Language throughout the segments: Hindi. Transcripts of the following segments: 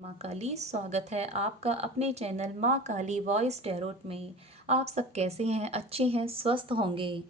माँ काली स्वागत है आपका अपने चैनल माँ काली वॉइस टैरोट में। आप सब कैसे हैं? अच्छे हैं, स्वस्थ होंगे।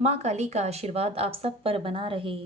माँ काली का आशीर्वाद आप सब पर बना रहे।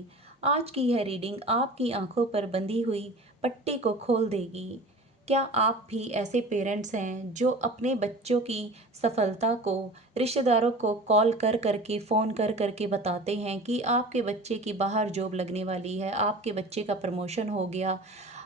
आज की यह रीडिंग आपकी आंखों पर बंधी हुई पट्टी को खोल देगी। क्या आप भी ऐसे पेरेंट्स हैं जो अपने बच्चों की सफलता को रिश्तेदारों को कॉल कर करके फ़ोन कर करके बताते हैं कि आपके बच्चे की बाहर जॉब लगने वाली है, आपके बच्चे का प्रमोशन हो गया,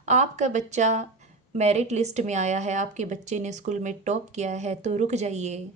आपका बच्चा मेरिट लिस्ट में आया है, आपके बच्चे ने स्कूल में टॉप किया है, तो रुक जाइए।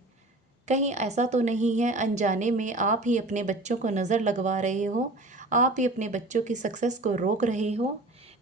कहीं ऐसा तो नहीं है अनजाने में आप ही अपने बच्चों को नज़र लगवा रहे हो, आप ही अपने बच्चों की सक्सेस को रोक रहे हो?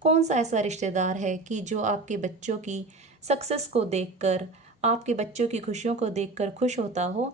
कौन सा ऐसा रिश्तेदार है कि जो आपके बच्चों की सक्सेस को देखकर, आपके बच्चों की खुशियों को देखकर खुश होता हो?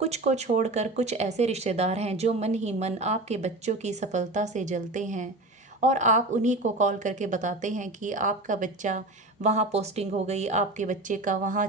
कुछ को छोड़कर कुछ ऐसे रिश्तेदार हैं जो मन ही मन आपके बच्चों की सफलता से जलते हैं और आप उन्हीं को कॉल करके बताते हैं कि आपका बच्चा वहाँ पोस्टिंग हो गई, आपके बच्चे का वहाँ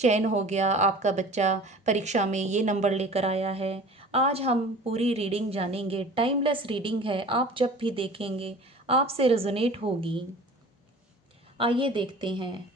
चयन हो गया, आपका बच्चा परीक्षा में ये नंबर लेकर आया है। आज हम पूरी रीडिंग जानेंगे। टाइमलेस रीडिंग है, आप जब भी देखेंगे आपसे रेजोनेट होगी। आइए देखते हैं।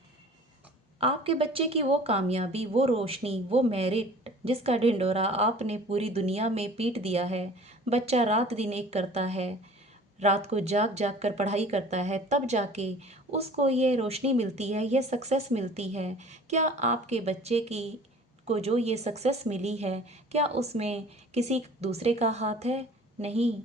आपके बच्चे की वो कामयाबी, वो रोशनी, वो मेरिट जिसका ढिंढोरा आपने पूरी दुनिया में पीट दिया है। बच्चा रात दिन एक करता है, रात को जाग जाग कर पढ़ाई करता है, तब जाके उसको ये रोशनी मिलती है, ये सक्सेस मिलती है। क्या आपके बच्चे की को जो ये सक्सेस मिली है, क्या उसमें किसी दूसरे का हाथ है? नहीं,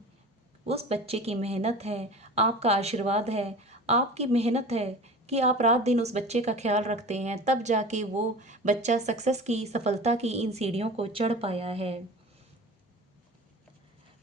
उस बच्चे की मेहनत है, आपका आशीर्वाद है, आपकी मेहनत है कि आप रात दिन उस बच्चे का ख्याल रखते हैं, तब जाके वो बच्चा सक्सेस की, सफलता की इन सीढ़ियों को चढ़ पाया है।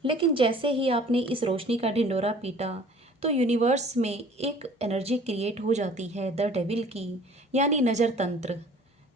लेकिन जैसे ही आपने इस रोशनी का ढिंढोरा पीटा, तो यूनिवर्स में एक एनर्जी क्रिएट हो जाती है द डेविल की, यानी नज़र तंत्र।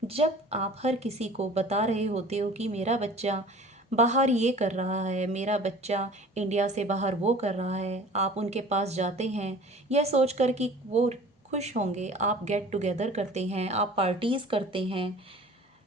जब आप हर किसी को बता रहे होते हो कि मेरा बच्चा बाहर ये कर रहा है, मेरा बच्चा इंडिया से बाहर वो कर रहा है, आप उनके पास जाते हैं यह सोचकर कि वो खुश होंगे, आप गेट टुगेदर करते हैं, आप पार्टीज़ करते हैं,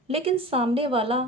लेकिन सामने वाला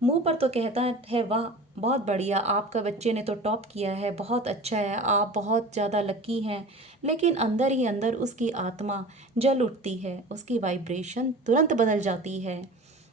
मुंह पर तो कहता है वाह, बहुत बढ़िया, आपका बच्चे ने तो टॉप किया है, बहुत अच्छा है, आप बहुत ज़्यादा लकी हैं। लेकिन अंदर ही अंदर उसकी आत्मा जल उठती है, उसकी वाइब्रेशन तुरंत बदल जाती है।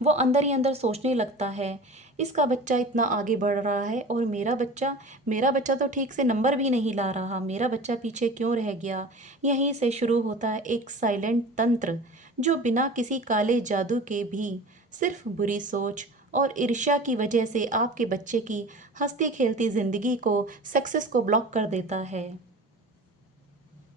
वो अंदर ही अंदर सोचने लगता है, इसका बच्चा इतना आगे बढ़ रहा है और मेरा बच्चा तो ठीक से नंबर भी नहीं ला रहा, मेरा बच्चा पीछे क्यों रह गया? यहीं से शुरू होता है एक साइलेंट तंत्र, जो बिना किसी काले जादू के भी सिर्फ बुरी सोच और ईर्ष्या की वजह से आपके बच्चे की हंसती खेलती जिंदगी को, सक्सेस को ब्लॉक कर देता है।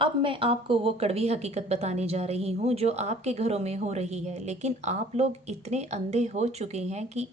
अब मैं आपको वो कड़वी हकीकत बताने जा रही हूँ जो आपके घरों में हो रही है, लेकिन आप लोग इतने अंधे हो चुके हैं कि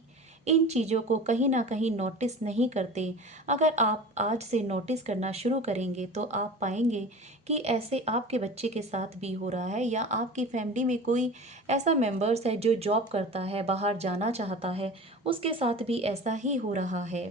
इन चीज़ों को कहीं ना कहीं नोटिस नहीं करते। अगर आप आज से नोटिस करना शुरू करेंगे तो आप पाएंगे कि ऐसे आपके बच्चे के साथ भी हो रहा है, या आपकी फैमिली में कोई ऐसा मेंबर्स है जो जॉब करता है, बाहर जाना चाहता है, उसके साथ भी ऐसा ही हो रहा है।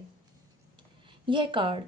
यह कार्ड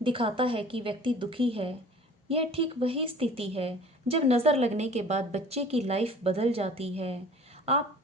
दिखाता है कि व्यक्ति दुखी है। यह ठीक वही स्थिति है जब नज़र लगने के बाद बच्चे की लाइफ बदल जाती है। आप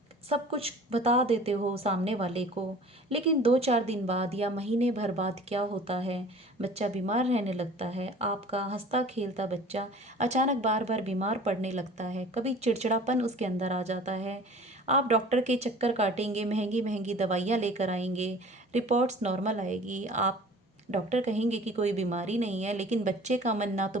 सब कुछ बता देते हो सामने वाले को, लेकिन 2-4 दिन बाद या महीने भर बाद क्या होता है, बच्चा बीमार रहने लगता है। आपका हंसता खेलता बच्चा अचानक बार बार बीमार पड़ने लगता है, कभी चिड़चिड़ापन उसके अंदर आ जाता है। आप डॉक्टर के चक्कर काटेंगे, महंगी महंगी दवाइयाँ लेकर आएंगे, रिपोर्ट्स नॉर्मल आएगी, आप डॉक्टर कहेंगे कि कोई बीमारी नहीं है, लेकिन बच्चे का मन ना तो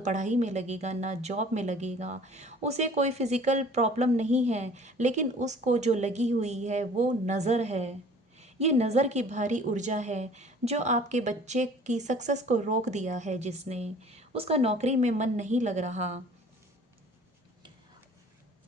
पढ़ाई में लगेगा ना जॉब में लगेगा। उसे कोई फिजिकल प्रॉब्लम नहीं है, लेकिन उसको जो लगी हुई है वो नज़र है। ये नज़र की भारी ऊर्जा है जो आपके बच्चे की सक्सेस को रोक दिया है, जिसने उसका नौकरी में मन नहीं लग रहा।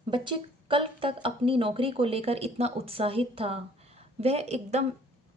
बच्चे कल तक अपनी नौकरी को लेकर इतना उत्साहित था, वह एकदम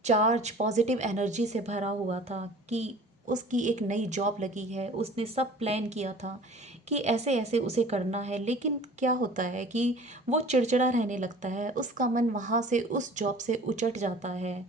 चार्ज पॉजिटिव एनर्जी से भरा हुआ था कि उसकी एक नई जॉब लगी है, उसने सब प्लान किया था कि ऐसे ऐसे उसे करना है। लेकिन क्या होता है कि वो चिड़चिड़ा रहने लगता है, उसका मन वहाँ से उस जॉब से उचट जाता है।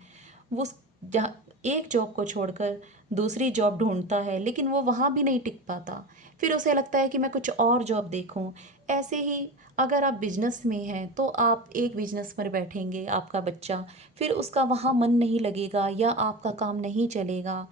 वो जहाँ एक जॉब को छोड़कर दूसरी जॉब ढूंढता है, लेकिन वो वहाँ भी नहीं टिक पाता। फिर उसे लगता है कि मैं कुछ और जॉब देखूं। ऐसे ही अगर आप बिजनेस में हैं तो आप एक बिजनेस पर बैठेंगे, आपका बच्चा, फिर उसका वहाँ मन नहीं लगेगा या आपका काम नहीं चलेगा।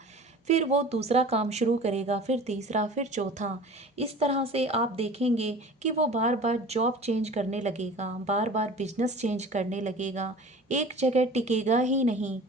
फिर वो दूसरा काम शुरू करेगा, फिर तीसरा, फिर चौथा। इस तरह से आप देखेंगे कि वो बार बार जॉब चेंज करने लगेगा, बार बार बिजनेस चेंज करने लगेगा, एक जगह टिकेगा ही नहीं।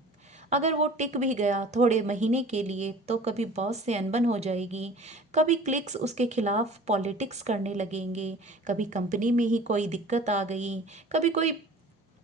अगर वो टिक भी गया थोड़े महीने के लिए तो कभी बॉस से अनबन हो जाएगी, कभी क्लिक्स उसके खिलाफ पॉलिटिक्स करने लगेंगे, कभी कंपनी में ही कोई दिक्कत आ गई, कभी कोई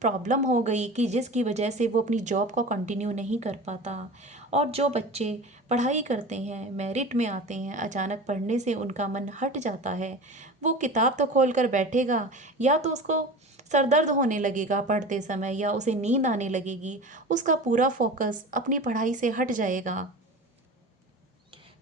प्रॉब्लम हो गई कि जिसकी वजह से वो अपनी जॉब को कंटिन्यू नहीं कर पाता। और जो बच्चे पढ़ाई करते हैं, मेरिट में आते हैं, अचानक पढ़ने से उनका मन हट जाता है। वो किताब तो खोल कर बैठेगा, या तो उसको सरदर्द होने लगेगा पढ़ते समय, या उसे नींद आने लगेगी, उसका पूरा फोकस अपनी पढ़ाई से हट जाएगा,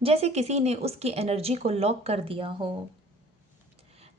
जैसे किसी ने उसकी एनर्जी को लॉक कर दिया हो।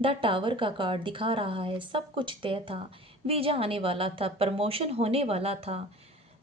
द टावर का कार्ड दिखा रहा है, सब कुछ तय था, वीजा आने वाला था, प्रमोशन होने वाला था,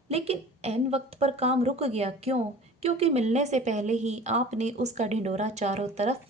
लेकिन ऐन वक्त पर काम रुक गया। क्यों? क्योंकि मिलने से पहले ही आपने उसका ढिंढोरा चारों तरफ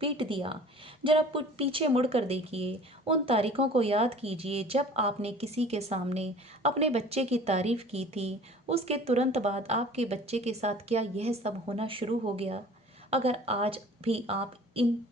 पीट दिया। जरा पीछे मुड़कर देखिए, उन तारीखों को याद कीजिए जब आपने किसी के सामने अपने बच्चे की तारीफ की थी। उसके तुरंत बाद आपके बच्चे के साथ क्या यह सब होना शुरू हो गया? अगर आज भी आप इन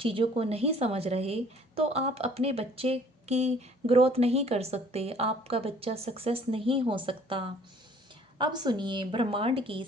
चीज़ों को नहीं समझ रहे तो आप अपने बच्चे की ग्रोथ नहीं कर सकते, आपका बच्चा सक्सेस नहीं हो सकता। अब सुनिए, ब्रह्मांड की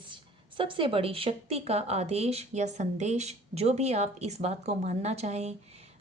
सबसे बड़ी शक्ति का आदेश या संदेश, जो भी आप इस बात को मानना चाहें,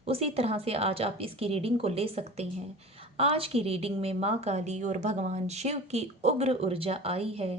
उसी तरह से आज आप इसकी रीडिंग को ले सकते हैं। आज की रीडिंग में माँ काली और भगवान शिव की उग्र ऊर्जा आई है।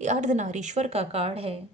ये अर्धनारीश्वर का कार्ड है,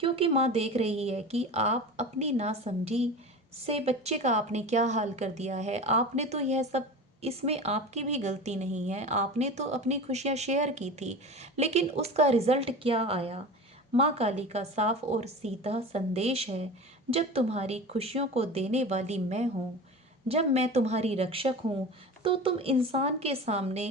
क्योंकि माँ देख रही है कि आप अपनी नासमझी से बच्चे का आपने क्या हाल कर दिया है। आपने तो यह सब, इसमें आपकी भी गलती नहीं है, आपने तो अपनी खुशियाँ शेयर की थी, लेकिन उसका रिजल्ट क्या आया? माँ काली का साफ और सीधा संदेश है, जब तुम्हारी खुशियों को देने वाली मैं हूँ, जब मैं तुम्हारी रक्षक हूँ, तो तुम इंसान के सामने,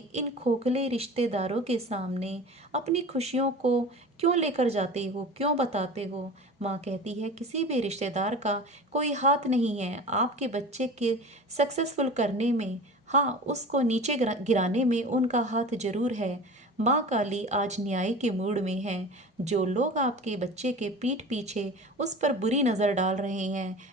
इन खोखले रिश्तेदारों के सामने अपनी खुशियों को क्यों लेकर जाते हो, क्यों बताते हो? माँ कहती है किसी भी रिश्तेदार का कोई हाथ नहीं है आपके बच्चे के सक्सेसफुल करने में। हाँ, उसको नीचे गिराने में उनका हाथ जरूर है। माँ काली आज न्याय के मूड में है। जो लोग आपके बच्चे के पीठ पीछे उस पर बुरी नज़र डाल रहे हैं,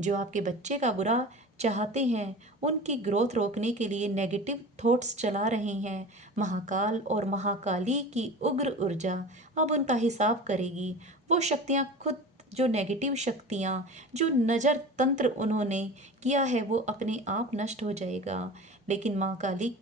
जो आपके बच्चे का बुरा चाहते हैं, उनकी ग्रोथ रोकने के लिए नेगेटिव थॉट्स चला रहे हैं, महाकाल और महाकाली की उग्र ऊर्जा अब उनका हिसाब करेगी। वो शक्तियाँ खुद, जो नेगेटिव शक्तियाँ, जो नज़र तंत्र उन्होंने किया है, वो अपने आप नष्ट हो जाएगा। लेकिन माँ काली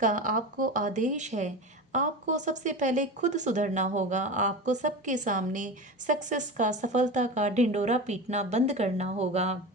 का आपको आदेश है, आपको सबसे पहले खुद सुधरना होगा, आपको सबके सामने सक्सेस का, सफलता का ढिंडोरा पीटना बंद करना होगा।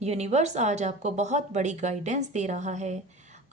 यूनिवर्स आज आपको बहुत बड़ी गाइडेंस दे रहा है।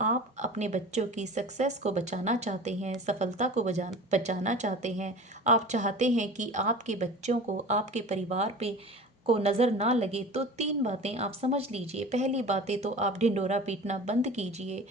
आप अपने बच्चों की सक्सेस को बचाना चाहते हैं, सफलता को बचाना चाहते हैं। आप चाहते हैं कि आपके बच्चों को, आपके परिवार पे को नज़र ना लगे, तो तीन बातें आप समझ लीजिए। पहली बातें तो आप ढिंडोरा पीटना बंद कीजिए,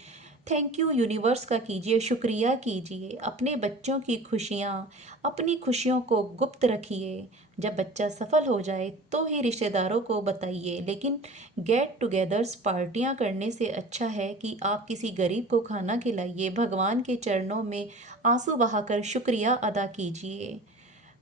थैंक यू यूनिवर्स का कीजिए, शुक्रिया कीजिए। अपने बच्चों की खुशियाँ, अपनी खुशियों को गुप्त रखिए। जब बच्चा सफल हो जाए तो ही रिश्तेदारों को बताइए, लेकिन गेट टुगेदर्स, पार्टियां करने से अच्छा है कि आप किसी गरीब को खाना खिलाइए। भगवान के चरणों में आंसू बहाकर शुक्रिया अदा कीजिए,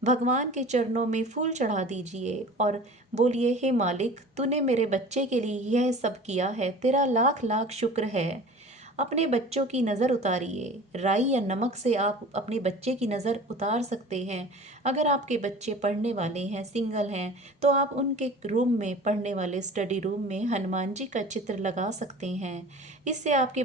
भगवान के चरणों में फूल चढ़ा दीजिए और बोलिए, हे मालिक, तूने मेरे बच्चे के लिए यह सब किया है, तेरा लाख लाख शुक्र है। अपने बच्चों की नज़र उतारिए। राई या नमक से आप अपने बच्चे की नज़र उतार सकते हैं। अगर आपके बच्चे पढ़ने वाले हैं, सिंगल हैं, तो आप उनके रूम में, पढ़ने वाले स्टडी रूम में हनुमान जी का चित्र लगा सकते हैं। इससे आपके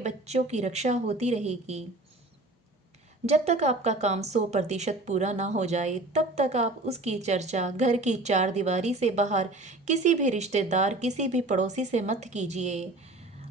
बच्चों की रक्षा होती रहेगी। जब तक आपका काम 100% पूरा ना हो जाए, तब तक आप उसकी चर्चा घर की चार दीवारी से बाहर किसी भी रिश्तेदार, किसी भी पड़ोसी से मत कीजिए।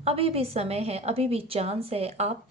अभी भी समय है, अभी भी चांस है, आप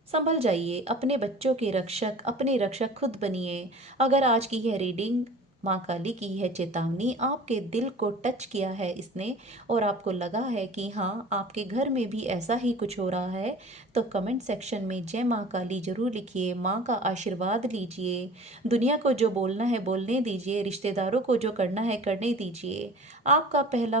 संभल जाइए। अपने बच्चों के रक्षक, अपने रक्षक खुद बनिए। अगर आज की यह रीडिंग, माँ काली की है चेतावनी, आपके दिल को टच किया है इसने, और आपको लगा है कि हाँ, आपके घर में भी ऐसा ही कुछ हो रहा है, तो कमेंट सेक्शन में जय माँ काली जरूर लिखिए। माँ का आशीर्वाद लीजिए। दुनिया को जो बोलना है बोलने दीजिए, रिश्तेदारों को जो करना है करने दीजिए। आपका पहला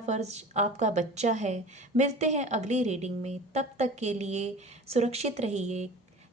फर्ज आपका बच्चा है। मिलते हैं अगली रीडिंग में, तब तक के लिए सुरक्षित रहिए।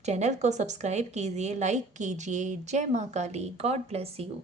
चैनल को सब्सक्राइब कीजिए, लाइक कीजिए। जय माँ काली। God bless you.